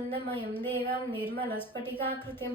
జ్ఞానానందమయం దేవం నిర్మలస్ఫటికాకృతిం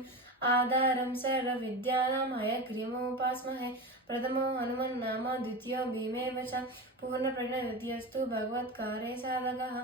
ఆధారం సర్వవిద్యానాం హయగ్రీవముపాస్మహే ప్రథమో హనుమన్నామ ద్వితీయో భీమేవ చ పూర్ణప్రజ్ఞవిద్యస్తు భగవత్కారే సాధకః.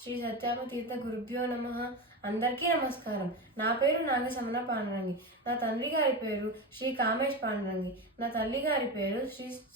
శ్రీ సత్యాపతీర్థ గురుభ్యో నమః. అందరికీ నమస్కారం. నా పేరు నాగశమన పాండురంగి. నా తండ్రి గారి పేరు శ్రీ కామేష్ పాండురంగి. నా తల్లి గారి పేరు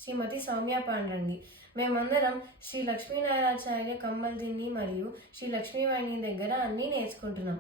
శ్రీమతి సౌమ్య పాండురంగి. మేమందరం శ్రీ లక్ష్మీనారాయణాచార్య కమ్మల్దిన్ని మరియు శ్రీ లక్ష్మీవాణి దగ్గర అన్నీ నేర్చుకుంటున్నాం.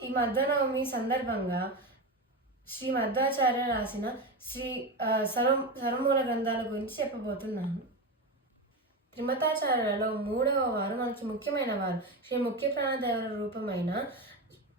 ఈ మధ్యనవమి సందర్భంగా శ్రీ మధ్వాచార్య రాసిన సర్వమూల గ్రంథాల గురించి చెప్పబోతున్నాను. త్రిమతాచార్యులలో 3వ వారు మనకి ముఖ్యమైన వారు శ్రీ ముఖ్య ప్రాణదేవర రూపమైన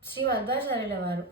శ్రీ మధ్వాచార్యుల వారు.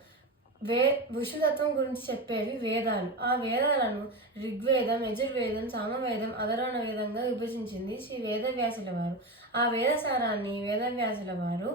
విష్ణుతత్వం గురించి చెప్పేవి వేదాలు. ఆ వేదాలను ఋగ్వేదం, యజుర్వేదం, సామవేదం, అధర్వణ వేదంగా విభజించింది శ్రీ వేదవ్యాసుల వారు. ఆ వేదసారాన్ని వేదవ్యాసుల వారు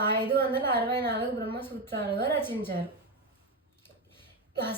564 బ్రహ్మసూత్రాలుగా రచించారు.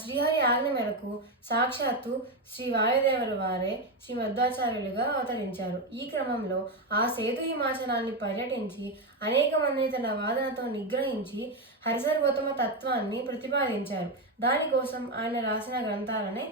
శ్రీహరి ఆజ్ఞ మేరకు సాక్షాత్తు శ్రీ వాయుదేవుల వారే శ్రీ మధ్వాచార్యులుగా అవతరించారు. ఈ క్రమంలో ఆ సేతు హిమాచలాన్ని పర్యటించి అనేక మందిని తన వాదనతో నిగ్రహించి హరిసర్వోత్తమ తత్వాన్ని ప్రతిపాదించారు. దానికోసం ఆయన రాసిన గ్రంథాలనే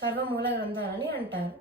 సర్వమూల గ్రంథాలని అంటారు.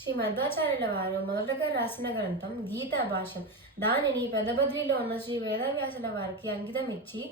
శ్రీ మధ్వాచార్యుల వారు మొదటగా రాసిన గ్రంథం గీతా భాష్యం. దానిని పెద్దబద్రిలో ఉన్న శ్రీ వేదవ్యాసుల వారికి అంకితం ఇచ్చి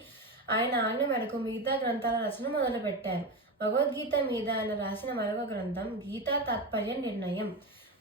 ఆయన ఆజ్ఞ మేరకు మిగతా గ్రంథాల రచన మొదలుపెట్టారు. భగవద్గీత మీద ఆయన రాసిన మరొక గ్రంథం గీతా తాత్పర్య నిర్ణయం.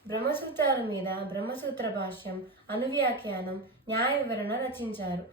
బ్రహ్మసూత్రాల మీద బ్రహ్మసూత్ర భాష్యం, అనువ్యాఖ్యానం, న్యాయ వివరణ రచించారు.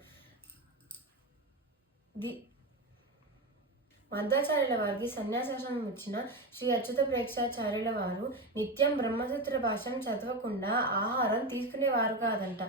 మధ్వాచార్యుల వారికి సన్యాసాశ్రమం ఇచ్చిన శ్రీ అచ్యుత ప్రేక్షాచార్యుల వారు నిత్యం బ్రహ్మసూత్ర భాష్యం చదవకుండా ఆహారం తీసుకునేవారు కాదంట.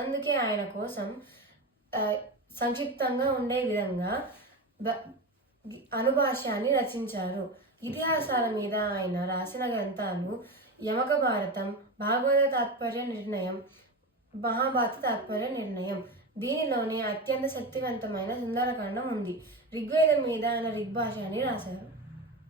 అందుకే ఆయన కోసం సంక్షిప్తంగా ఉండే విధంగా అనుభాష్యాన్ని రచించారు. ఇతిహాసాల మీద ఆయన రాసిన గ్రంథాలు యమక భారతం, భాగవత తాత్పర్య నిర్ణయం, మహాభారత తాత్పర్య నిర్ణయం. దీనిలోనే అత్యంత శక్తివంతమైన సుందరకాండం ఉంది. ఋగ్వేదం మీద ఆయన ఋగ్భాష్యాన్ని రాశారు.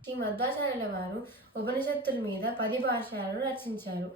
శ్రీ మధ్వాచార్యుల వారు ఉపనిషత్తుల మీద 10 భాష్యాలను రచించారు.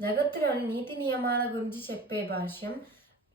జగత్తులోని నీతి నియమాల గురించి చెప్పే భాష్యం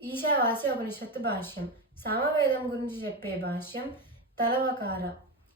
ఈశావాస్య ఉపనిషత్తు భాష్యం, సామవేదం గురించి చెప్పే భాష్యం తలవకార,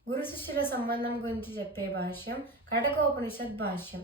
గురు శిష్యుల సంబంధం గురించి చెప్పే భాష్యం కటకోపనిషత్ భాష్యం,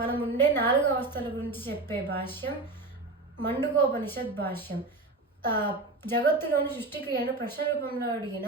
మనం ఉండే 4 అవస్థల గురించి చెప్పే భాష్యం మండుకోపనిషత్ భాష్యం, జగత్తులోని సృష్టిక్రియను ప్రశ్న రూపంలో అడిగిన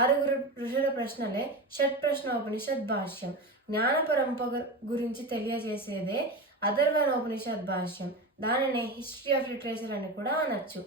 6 ఋషుల ప్రశ్నలే షట్ప్రశ్నోపనిషత్ భాష్యం, జ్ఞాన పరంపర గురించి తెలియజేసేదే అధర్వణోపనిషత్ భాష్యం. దానినే హిస్టరీ ఆఫ్ లిటరేచర్ అని కూడా అనొచ్చు.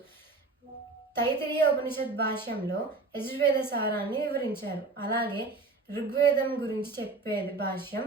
తైత్తిరీయ ఉపనిషత్ భాష్యంలో యజుర్వేద సారాన్ని వివరించారు. అలాగే ఋగ్వేదం గురించి చెప్పే భాష్యం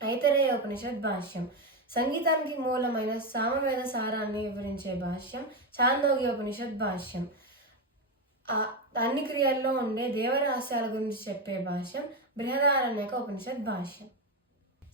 ఐతరేయ ఉపనిషత్ భాష్యం, సంగీతానికి మూలమైన సామవేద సారాన్ని వివరించే భాష్యం చాందోగ్య ఉపనిషత్ భాష్యం, అన్ని క్రియల్లో ఉండే దేవరహస్యాల గురించి చెప్పే భాష్యం బృహదారణ్యక ఉపనిషత్ భాష్యం.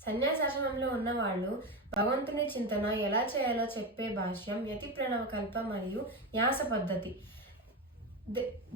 సన్యాసాశ్రమంలో ఉన్నవాళ్ళు భగవంతుని చింతన ఎలా చేయాలో చెప్పే భాష్యం యతి ప్రణవకల్ప మరియు న్యాస పద్ధతి.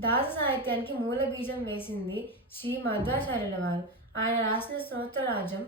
దాస సాహిత్యానికి మూల బీజం వేసింది శ్రీ మధ్వాచార్యుల వారు. ఆయన రాసిన స్తోత్రరాజం,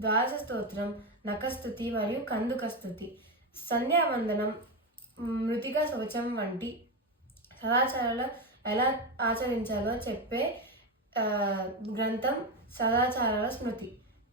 ద్వాదశ స్తోత్రం, నఖస్తుతి మరియు కందుకస్తుతి, సంధ్యావందనం, మృతిక శౌచం వంటి సదాచారాలు ఎలా ఆచరించాలో చెప్పే గ్రంథం సదాచారాల స్మృతి.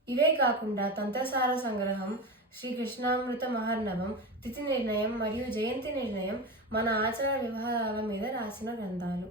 ఇవే కాకుండా తంత్రసార సంగ్రహం, శ్రీకృష్ణామృత మహర్ణవం, తిథి నిర్ణయం మరియు జయంతి నిర్ణయం మన ఆచార వ్యవహారాల మీద రాసిన గ్రంథాలు.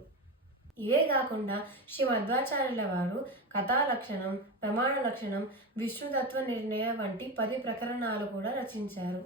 ఇవే కాకుండా శ్రీ మధ్వాచార్యుల వారు కథా లక్షణం, ప్రమాణ లక్షణం, విష్ణుతత్వ నిర్ణయ వంటి 10 ప్రకరణాలు కూడా రచించారు.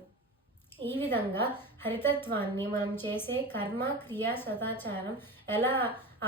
ఈ విధంగా హరితత్వాన్ని మనం చేసే కర్మ, క్రియ, సదాచారం ఎలా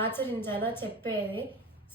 ఆచరించాలో చెప్పేది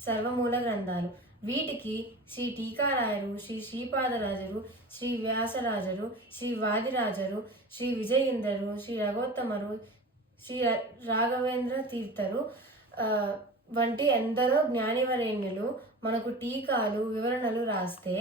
సర్వమూల గ్రంథాలు. వీటికి శ్రీ టీకారాయరు, శ్రీ శ్రీపాదరాజరు, శ్రీ వ్యాసరాజరు, శ్రీ వాదిరాజరు, శ్రీ విజయేంద్రరు, శ్రీ రఘోత్తమరు, శ్రీ రాఘవేంద్ర తీర్థరు వంటి ఎందరో జ్ఞానివరేణ్యులు మనకు టీకాలు, వివరణలు రాస్తే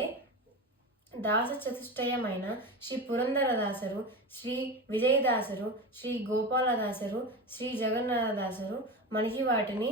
దాస చతుష్టయమైన శ్రీ పురంధరదాసరు, శ్రీ విజయదాసరు, శ్రీ గోపాలదాసరు, శ్రీ జగన్నాథదాసరు మనకి వాటిని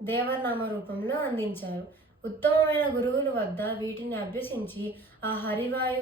దేవనామ రూపంలో అందించారు. ఉత్తమమైన గురువుల వద్ద వీటిని అభ్యసించి ఆ హరివాయు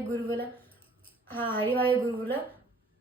గురువుల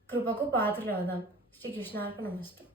కృపకు పాత్రలవుదాం. శ్రీకృష్ణార్పణ నమస్తే.